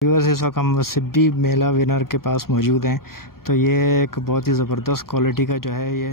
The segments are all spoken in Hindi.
व्यूअर्स, इस वक्त हम सिब्बी मेला विनर के पास मौजूद हैं। तो ये एक बहुत ही ज़बरदस्त क्वालिटी का जो है ये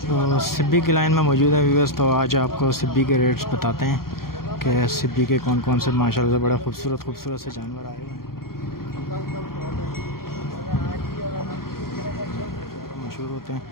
तो सिब्बी की लाइन में मौजूद है व्यूअर्स। तो आज आपको सिब्बी के रेट्स बताते हैं कि सिब्बी के कौन कौन से माशाल्लाह से बड़े खूबसूरत से जानवर आए हुए हैं, मशहूर होते हैं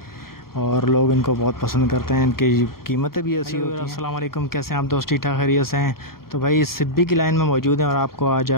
और लोग इनको बहुत पसंद करते हैं। इनकी कीमतें भी ऐसी होती हैं। अस्सलाम वालेकुम, कैसे हैं आप दोस्त? ठीक ठाक खैरियत से हैं? तो भाई सिब्बी की लाइन में मौजूद हैं और आपको आज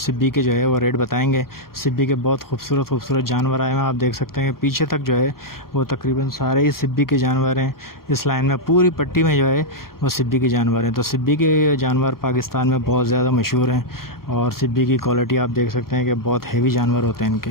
सिब्बी के जो है वो रेट बताएंगे। सिब्बी के बहुत खूबसूरत जानवर आए हैं। आप देख सकते हैं पीछे तक जो है वो तकरीबन सारे ही सिब्बी के जानवर हैं। इस लाइन में पूरी पट्टी में जो है वो सिब्बी के जानवर हैं। तो सिब्बी के जानवर पाकिस्तान में बहुत ज़्यादा मशहूर हैं और सिब्बी की क्वालिटी आप देख सकते हैं कि बहुत हैवी जानवर होते हैं इनके।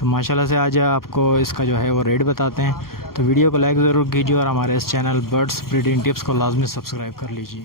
तो माशाल्लाह से आज आपको इसका जो है वो रेट बताते हैं। तो वीडियो को लाइक ज़रूर कीजिए और हमारे इस चैनल बर्ड्स ब्रीडिंग टिप्स को लाजमी सब्सक्राइब कर लीजिए।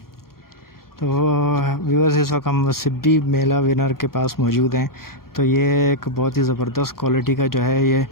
तो व्यूअर्स, इस वक्त हम सिब्बी मेला विनर के पास मौजूद हैं। तो ये एक बहुत ही ज़बरदस्त क्वालिटी का जो है ये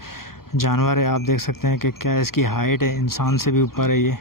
जानवर है। आप देख सकते हैं कि क्या इसकी हाइट है, इंसान से भी ऊपर है। ये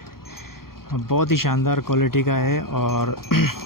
बहुत ही शानदार क्वालिटी का है और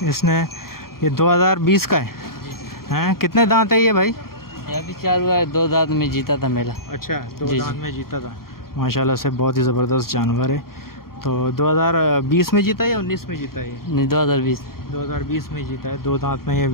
इसने ये 2020 का है। कितने दांत है ये भाई? अभी चालू है, 2 दांत में जीता था मेला। अच्छा, 2 दांत में जीता था। माशाल्लाह से बहुत ही ज़बरदस्त जानवर है। तो 2020 में जीता है या 19 में जीता है? नहीं, 2020 में जीता है। 2 दांत में ये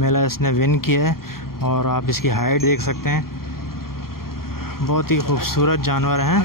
मेला इसने विन किया है और आप इसकी हाइट देख सकते हैं। बहुत ही खूबसूरत जानवर हैं।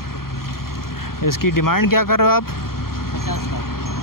इसकी डिमांड क्या कर रहे हो आप?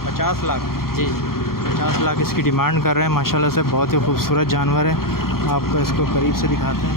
50 लाख जी। 50 लाख इसकी डिमांड कर रहे हैं। माशाल्लाह से बहुत ही खूबसूरत जानवर है। आपको इसको करीब से दिखाते हैं।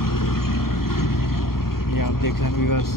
ये आप देख रहे हैं व्यूअर्स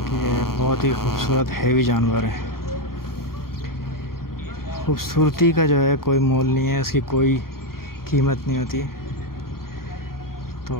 कि बहुत ही खूबसूरत हैवी जानवर है। खूबसूरती का जो है कोई मोल नहीं है, इसकी कोई कीमत नहीं होती। तो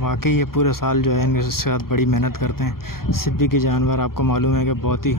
वाकई ये पूरे साल जो है इनके साथ बड़ी मेहनत करते हैं। सिब्बी के जानवर आपको मालूम है कि बहुत ही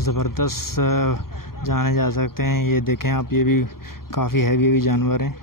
ज़बरदस्त जाने जा सकते हैं। ये देखें आप, ये भी काफ़ी हैवी जानवर हैं,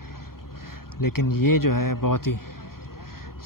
लेकिन ये जो है बहुत ही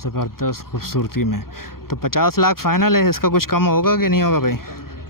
ज़बरदस्त खूबसूरती में। तो 50 लाख फ़ाइनल है। इसका कुछ कम होगा कि नहीं होगा भाई?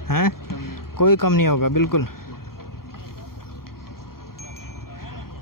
हैं? कोई कम नहीं होगा बिल्कुल।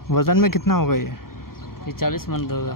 वज़न में कितना होगा ये? 40 मन होगा।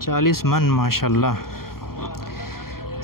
40 मन माशाल्लाह।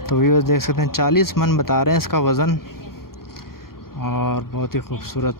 तो व्यूअर्स देख सकते हैं 40 मन बता रहे हैं इसका वज़न और बहुत ही खूबसूरत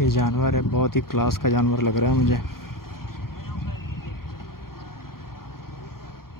ये जानवर है। बहुत ही क्लास का जानवर लग रहा है मुझे।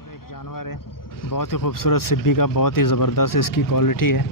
एक जानवर है बहुत ही खूबसूरत सिब्बी का, बहुत ही ज़बरदस्त इसकी क्वालिटी है।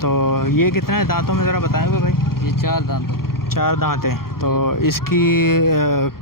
तो ये कितने दांतों में ज़रा बताएंगे भाई? ये 4 दांत। 4 दांत हैं। तो इसकी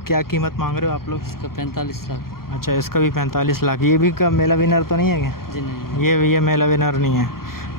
क्या कीमत मांग रहे हो आप लोग? इसका 45 लाख। अच्छा, इसका भी 45 लाख। ये भी का मेला विनर तो नहीं है क्या? जी नहीं, ये मेला विनर नहीं है।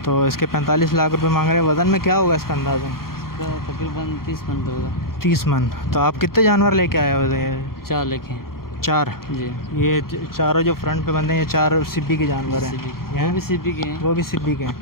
तो इसके 45 लाख रुपए मांग रहे हैं। वज़न में क्या होगा इसका अंदाज़ा? इसका तकरीबन 30 मन होगा। 30 मन। तो आप कितने जानवर लेके आए हो? 4 लेके। 4? जी। ये चारों जो फ्रंट पे बंदे हैं, ये 4 सिब्बी के जानवर हैं। वो भी सिब्बी के हैं। वो भी सिब्बी के हैं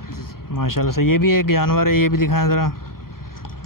माशाल्लाह से। ये भी एक जानवर है, ये भी दिखाएं ज़रा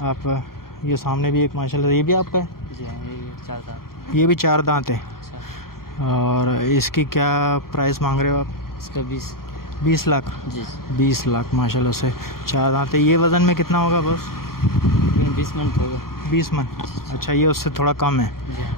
आप। ये सामने भी एक माशाल्लाह, ये भी आपका है? जी हाँ, ये 4 दांत। ये भी 4 दांत है। और इसकी क्या प्राइस मांग रहे हो आप? इसका 20 लाख। जी। 20 लाख माशाल्लाह से। 4 दांत है। ये वज़न में कितना होगा बस? 20 मन होगा। 20 मन। अच्छा, ये उससे थोड़ा कम है।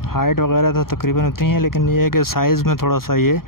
हाइट वगैरह तो तकरीबन उतनी है, लेकिन ये है कि साइज़ में थोड़ा सा ये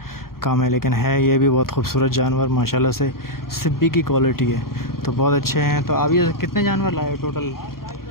कम है, लेकिन है ये भी बहुत खूबसूरत जानवर माशाल्लाह से। सिब्बी की क्वालिटी है तो बहुत अच्छे हैं। तो आप ये कितने जानवर लाए टोटल?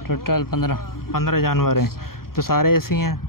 15 जानवर हैं। तो सारे ऐसे ही हैं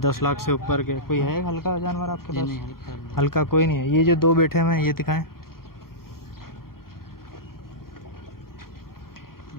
10 लाख से ऊपर के? कोई है हल्का जानवर आपके पास? नहीं, हल्का कोई नहीं है। ये जो 2 बैठे हुए हैं ये दिखाएं।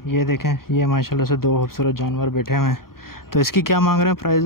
ये देखें, ये माशाल्लाह से 2 खूबसूरत जानवर बैठे हुए हैं। तो इसकी क्या मांग रहे हैं प्राइस?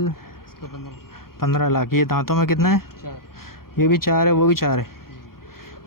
15 लाख। ये दांतों में कितना है? 4। ये भी 4 है, वो भी 4 है।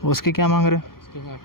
उसके क्या मांग रहे हैं?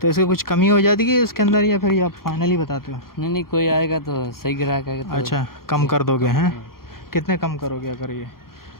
तो इसकी कुछ कमी हो जाती है इसके अंदर, या फिर ये आप फाइनली बताते हो? नहीं, कोई आएगा तो सही ग्राहक आएगा तो। अच्छा, कम कर दोगे हैं? कितने कम करोगे अगर ये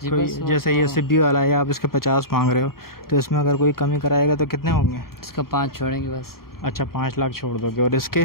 कोई, जैसे ये सिब्बी वाला है, आप इसके 50 मांग रहे हो, तो इसमें अगर कोई कमी कराएगा तो कितने होंगे? इसका 5 छोड़ेंगे बस। अच्छा, 5 लाख छोड़ दोगे। और इसके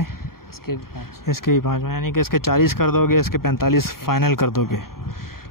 भी 5। इसके भी 5, यानी कि इसके 40 कर दोगे, इसके 45 फाइनल कर दोगे।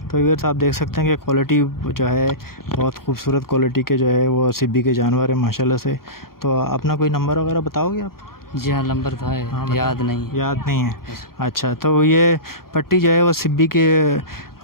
तो व्यूअर्स आप देख सकते हैं कि क्वालिटी जो है बहुत खूबसूरत क्वालिटी के जो है वो सिब्बी के जानवर है माशाल्लाह से। तो अपना कोई नंबर वगैरह बताओगे आप? जी हाँ, नंबर तो है। हाँ, याद नहीं है। अच्छा, तो ये पट्टी जो है वो सिब्बी के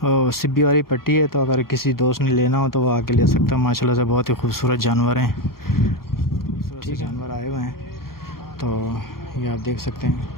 सिब्बी वाली पट्टी है, तो अगर किसी दोस्त ने लेना हो तो वो आके ले सकता है। माशाल्लाह से बहुत ही खूबसूरत जानवर हैं, ठीक जानवर आए हुए हैं। तो ये आप देख सकते हैं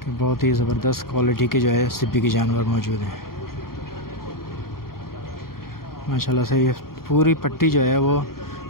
कि बहुत ही ज़बरदस्त क्वालिटी के जो है सिब्बी के जानवर मौजूद हैं। माशाल्लाह से ये पूरी पट्टी जो है वो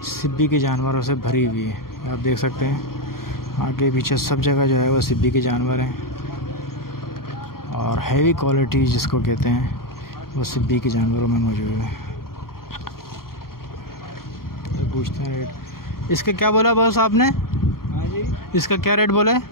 सिब्बी के जानवरों से भरी हुई है। आप देख सकते हैं आगे पीछे सब जगह जो है वो सिब्बी के जानवर हैं, और हैवी क्वालिटी जिसको कहते हैं वो सिब्बी के जानवरों में मौजूद है। तो पूछते हैं रेट इसका क्या बोला बॉस आपने? इसका क्या रेट बोला है?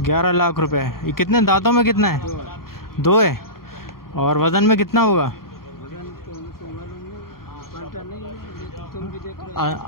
11 लाख रुपए। ये कितने दांतों में कितना है? 2 है। और वज़न में कितना होगा?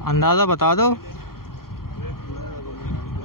अंदाज़ा बता दो।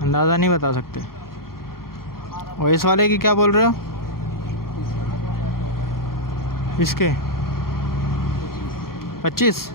अंदाज़ा नहीं बता सकते। और इस वाले की क्या बोल रहे हो? इसके 25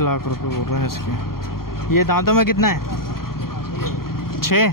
लाख रुपए बोल रहे हैं इसके। ये दांतों में कितना है? 6।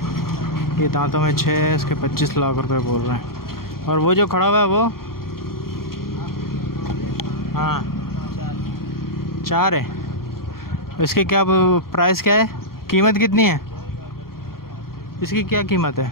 ये दांतों में 6 है, इसके 25 लाख रुपए बोल रहे हैं। और वो जो खड़ा हुआ है वो? हाँ 4 है। इसके क्या प्राइस क्या है? कीमत कितनी है इसकी? क्या कीमत है?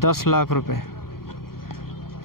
10 लाख रुपए।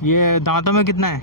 ये दांतों में कितना है?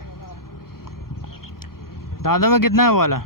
दांतों में कितना है वो वाला?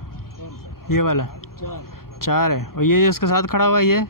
ये वाला 4 है। और ये इसके साथ खड़ा हुआ है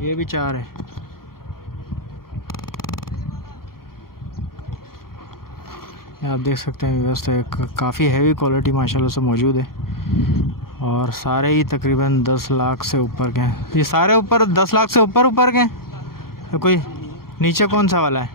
ये भी 4 है। आप देख सकते हैं व्यवस्था काफ़ी हैवी क्वालिटी माशाल्लाह से मौजूद है, और सारे ही तकरीबन 10 लाख से ऊपर के हैं। ये सारे ऊपर 10 लाख से ऊपर के हैं। तो कोई नीचे कौन सा वाला है?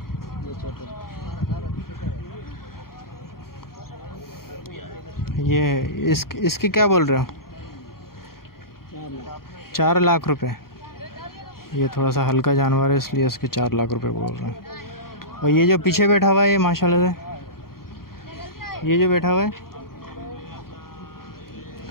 ये इसकी क्या बोल रहे हो? 4 लाख रुपए। ये थोड़ा सा हल्का जानवर है इसलिए इसके 4 लाख रुपए बोल रहे हैं। और ये जो पीछे बैठा हुआ है ये माशाल्लाह से, ये जो बैठा हुआ है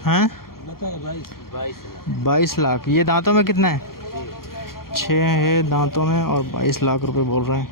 हाँ 22 लाख। ये दांतों में कितना है? 6 है दांतों में, और 22 लाख रुपए बोल रहे हैं।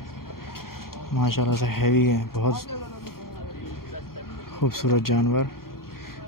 माशाल्लाह से हैवी है, बहुत खूबसूरत जानवर।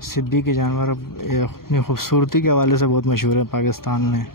सिब्बी के जानवर अपनी खूबसूरती के हवाले से बहुत मशहूर है पाकिस्तान में।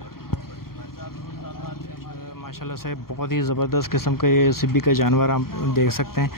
माशाल्लाह से बहुत ही ज़बरदस्त किस्म के ये सिब्बी का जानवर आप देख सकते हैं।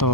तो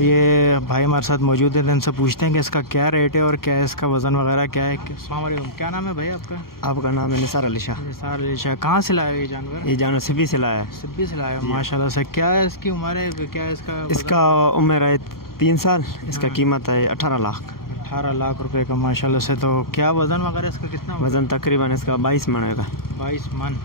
ये भाई हमारे साथ मौजूद है, इनसे पूछते हैं कि इसका क्या रेट है और क्या है इसका वज़न वगैरह क्या है। अस्सलाम वालेकुम, क्या नाम है भाई आपका? आपका नाम है निसार अली शाह। निसार अली शाह। कहाँ से लाया ये जानवर? ये जानवर सिब्बी से लाया है। सिब्बी से लाया। माशाल्लाह से। क्या है इसकी उम्र है? क्या है इसका उम्र है 3 साल। इसका कीमत है 18 लाख। 18 लाख रुपए का माशाल्लाह से। तो क्या वज़न वगैरह इसका कितना? वज़न तकरीबन इसका 22 मन होगा। 22 मन।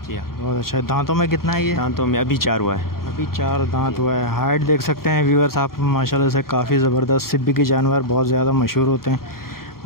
बहुत अच्छा। दांतों में कितना है ये? दांतों में अभी 4 हुआ है। अभी 4 दांत हुआ है। हाइट देख सकते हैं व्यूअर्स आप माशाल्लाह से, काफ़ी ज़बरदस्त। सिब्बी के जानवर बहुत ज़्यादा मशहूर होते हैं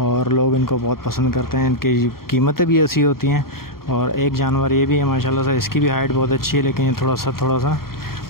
और लोग इनको बहुत पसंद करते हैं। इनकी कीमतें भी ऐसी होती हैं। और एक जानवर ये भी है माशाल्लाह से, इसकी भी हाइट बहुत अच्छी है, लेकिन ये थोड़ा सा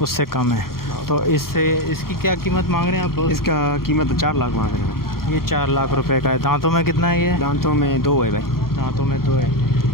उससे कम है। तो इसकी क्या कीमत मांग रहे हैं आप? इसका कीमत 4 लाख मांग रहे हैं। ये 4 लाख रुपए का है। दांतों में कितना है ये? दांतों में 2 है भाई। दांतों में 2 है।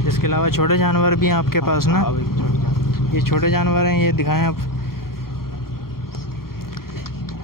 इसके अलावा छोटे जानवर भी हैं आपके पास ना? ये छोटे जानवर हैं, ये दिखाएं आप।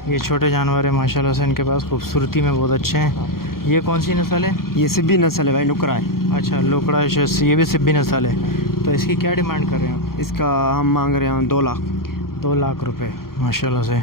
ये छोटे जानवर हैं माशाल्लाह से, इनके पास खूबसूरती में बहुत अच्छे हैं। ये कौन सी नस्ल है? ये सिब्बी नस्ल है भाई, नुकरा है। अच्छा लोकड़ा है, ये भी सिब्बी नस्ल है। तो इसकी क्या डिमांड कर रहे हैं आप? इसका हम मांग रहे हैं 2 लाख। 2 लाख रुपए माशाल्लाह से।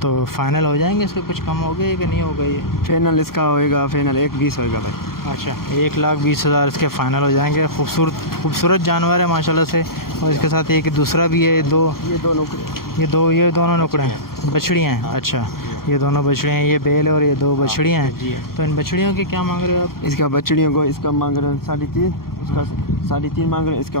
तो फाइनल हो जाएंगे इसके? कुछ कम हो गए कि नहीं हो गई? फाइनल इसका होएगा, फाइनल 1,20 होएगा भाई। अच्छा 1,20,000 इसके फ़ाइनल हो जाएंगे। खूबसूरत जानवर है माशाल्लाह से। और इसके साथ एक दूसरा भी है। ये दो नुकरे। ये दोनों नुकड़े हैं, बछड़ियाँ हैं। अच्छा ये दोनों बछड़ियाँ हैं, ये बेल और ये 2 बछड़ियाँ हैं। तो इन बछड़ियों के क्या मांग रहे हो आप? इसका बछड़ियों को इसका मांग रहे हैं 3.5, उसका 3.5 मांग रहे हैं, इसका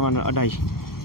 मांग रहे हैं 2.5।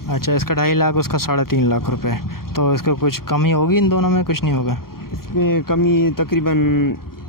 अच्छा इसका 2.5 लाख, उसका 3.5 लाख रुपए। तो इसका कुछ कमी होगी इन दोनों में? कुछ नहीं होगा इसमें कमी। तकरीबन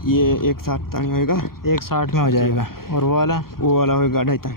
ये 1.60 तक होएगा। 1.60 में हो जाएगा। और वो वाला होएगा 2.5 तक।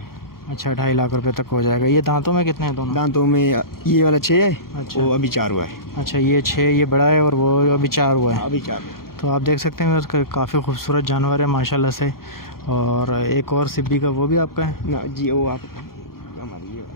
अच्छा 2.5 लाख रुपए तक हो जाएगा। ये दांतों में कितने हैं दोनों? दांतों में ये वाला 6 है। अच्छा वो अभी 4 हुआ है। अच्छा ये 6, ये बड़ा है, और वो अभी 4 हुआ है। अभी 4। तो आप देख सकते हैं उसका काफ़ी खूबसूरत जानवर है माशाल्लाह से। और एक और सिब्बी का वो भी आपका है ना जी, वो आप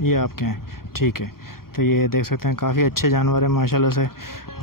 ये आपके हैं? ठीक है। तो ये देख सकते हैं काफ़ी अच्छे जानवर हैं माशाल्लाह से,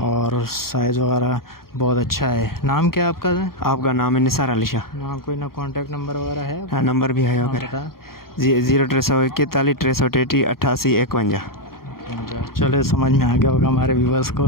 और साइज़ वगैरह बहुत अच्छा है। नाम क्या है आपका? आपका नाम है निसार अली शाह। नाम कोई ना कॉन्टैक्ट नंबर वगैरह है? हाँ, नंबर भी है हाँ, वगैरह। बता। 0341 333 88 51। चलो समझ में आ गया होगा हमारे व्यूवर्स को।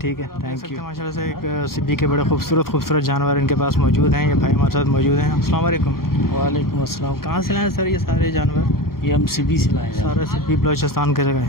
ठीक है, थैंक यू। माशाल्लाह से एक सिब्बी के बड़े खूबसूरत जानवर इनके पास मौजूद हैं। ये भाई हमारे साथ मौजूद हैं। अस्सलाम वालेकुम। वालेकुम अस्सलाम। कहाँ से लाए सर ये सारे जानवर? ये हम सिबी से लाए हैं। सारा सिब्बी बलोचिस्तान के जगह।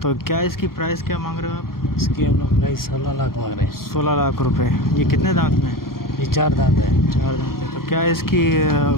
तो क्या इसकी प्राइस क्या मांग रहे हो आप? इसकी हम लोग प्राइस 16 लाख मांग रहे हैं। 16 लाख रुपए। ये कितने दांत में है? ये 4 दांत है। 4 दांत में। तो क्या इसकी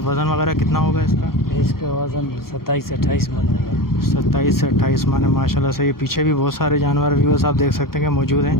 वज़न वगैरह कितना होगा इसका? इसका वज़न 27 से 28 मन होगा। 27 से 28 मन है माशाल्लाह से। ये पीछे भी बहुत सारे जानवर व्यूअर्स आप देख सकते हैं कि मौजूद हैं।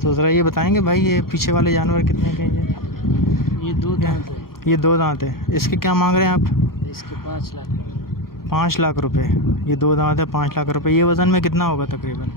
तो ज़रा ये बताएंगे भाई, ये पीछे वाले जानवर कितने के हैं? ये 2 दांत है। ये 2 दांत है। इसके क्या मांग रहे हैं आप? इसके 5 लाख। 5 लाख रुपए। ये 2 दांत है, 5 लाख रुपए। ये वज़न में कितना होगा तकरीबन?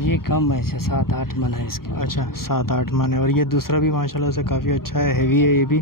ये कम है, 6-7-8 मन है इसके। अच्छा, 7-8 मन है। और ये दूसरा भी माशाल्लाह से काफ़ी अच्छा है, हेवी है ये भी।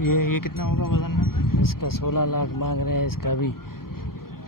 ये कितना होगा वज़न में? इसका 16 लाख मांग रहे हैं। इसका भी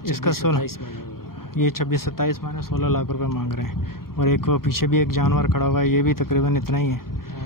इसका 26-27 मन होगा। ये 26-27 मन है, 16 लाख रुपए मांग रहे हैं। और एक वो पीछे भी एक जानवर खड़ा हुआ है, ये भी तकरीबन इतना ही है।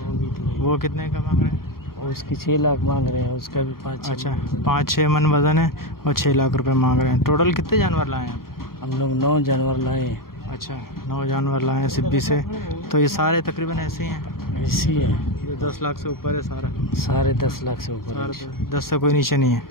वो भी इतना ही। वो कितने का मांग रहे हैं? और उसकी 6 लाख मांग रहे हैं। उसका भी 5। अच्छा, 5-6 मन वज़न है और 6 लाख रुपए मांग रहे हैं। टोटल कितने जानवर लाए हैं आप? हम लोग 9 जानवर लाए हैं। अच्छा, 9 जानवर लाए हैं सिब्बी से। तो ये सारे तकरीबन ऐसे ही हैं? ऐसी है। ये 10 लाख से ऊपर है सारा? सारे 10 लाख से ऊपर है। सारे 10 से कोई नीचे नहीं है।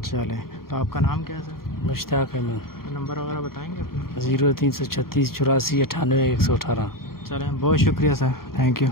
चले, तो आपका नाम क्या है सर? मुश्ताक है। मैं नंबर वगैरह बताएंगे अपना? 0336 84 98 118। चलें, बहुत शुक्रिया सर, थैंक यू।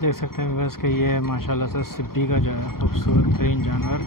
देख सकते हैं बस कि ये माशाल्लाह से सिब्बी का जो है खूबसूरत तरीन जानवर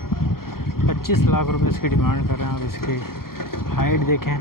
25 लाख रुपए इसकी डिमांड कर रहे हैं। और इसकी हाइट देखें,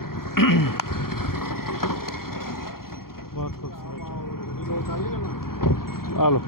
बहुत खूबसूरत। आलो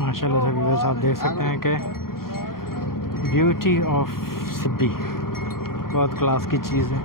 माशाल्लाह से व्यूअर्स आप देख सकते हैं कि ब्यूटी ऑफ सिब्बी बहुत क्लास की चीज़ है,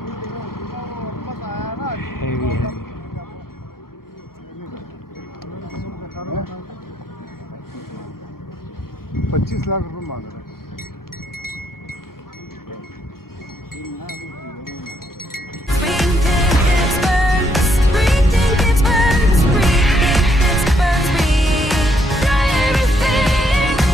हेवी है। 25 लाख रुपए मांग रहे हैं।